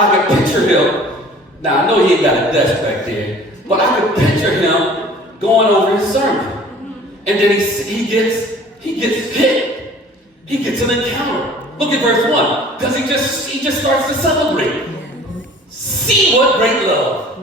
I can picture him. Now I know he ain't got a desk back there, but I can picture him going over his sermon. And then he gets hit. He gets an encounter. Look at verse 1, because he just starts to celebrate. See what great love.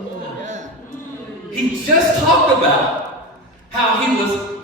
He just talked about how he was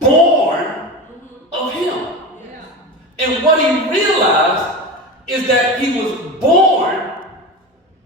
born of him. And what he realized is that he was born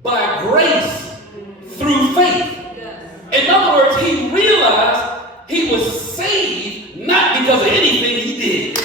by grace through faith. In other words, he realized he was saved not because of anything he did.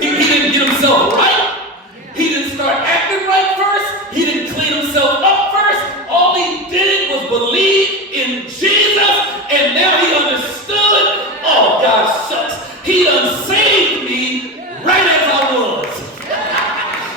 He didn't get himself right. He didn't start acting right first. He didn't clean himself up first. All he did was believe in Jesus, and now he understood, oh, God shucks. He done saved me right as I was.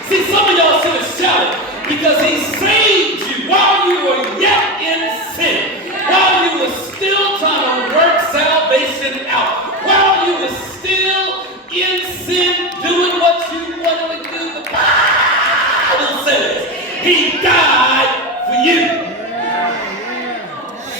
See, some of y'all should have shouted, because he saved you while you were yet in sin, while you were still trying to work salvation out, while you were still in sin doing what you wanted to do. The Bible says he died for you.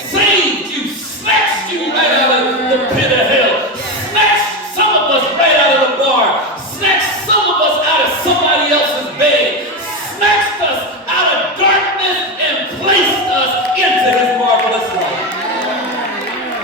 Saved you, snatched you right out of the pit of hell, snatched some of us right out of the bar, snatched some of us out of somebody else's bed, snatched us out of darkness and placed us into his marvelous light.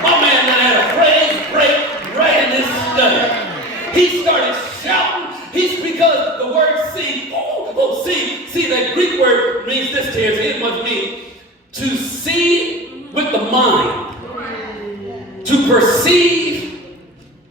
My man that had a praise break right in this study. He started shouting. Because the word see, that Greek word means this, Terrence. It must mean to see with the mind, to perceive,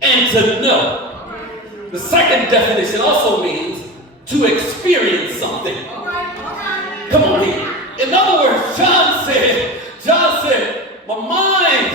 and to know. The second definition also means to experience something. Come on here. In other words, John said, my mind.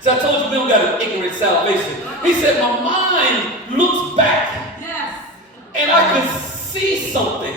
So I told you we don't got an ignorant salvation. He said, my mind looks back. Yes. And I can see something.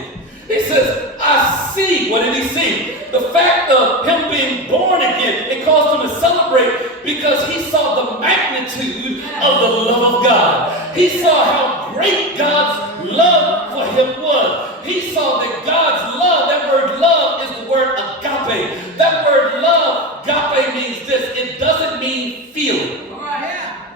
He says, I see. What did he see? The fact of him being born again, it caused him to celebrate because he saw the magnitude of the love of God. He saw how great God's love for him was. He saw that God's love, that word love is the word agape. That word love, agape, means this. It doesn't mean feeling.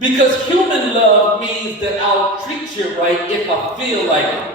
Because human love means that I'll treat you right if I feel like it.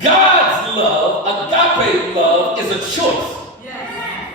God's love, agape love, is a choice.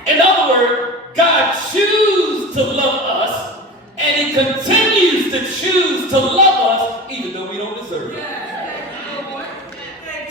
In other words, God chooses to love us, and he continues to choose to love us even though we don't deserve it.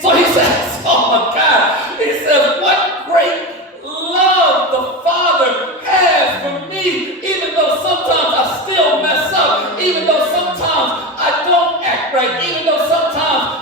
So he says, oh my God, he says, what great love the Father has for me, even though sometimes I still mess up, even though sometimes I don't act right, even though sometimes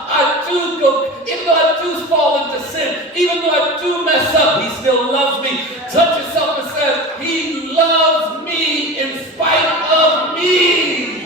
even though I do fall into sin, even though I do mess up, he still loves me. Touch yourself and says, he loves me in spite of me.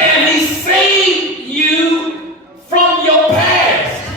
And he saved you from your past.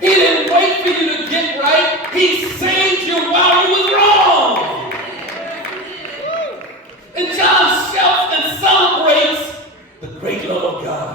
He didn't wait for you to get right. He saved you while you was wrong. And John shouts and celebrates the great love of God.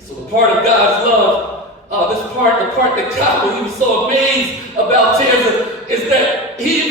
So the part of God's love, the part that God, when he was so amazed about Terrence, is that he's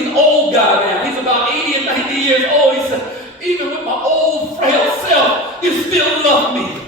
an old guy now. He's about 80 and 90 years old. He said, even with my old frail self, you still love me.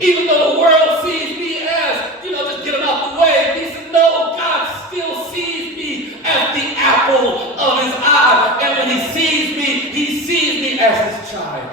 Even though the world sees me as, just get him out the way. He said, no, God still sees me as the apple of his eye. And when he sees me as his child.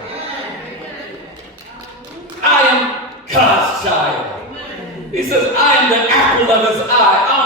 I am God's child. He says, I am the apple of his eye.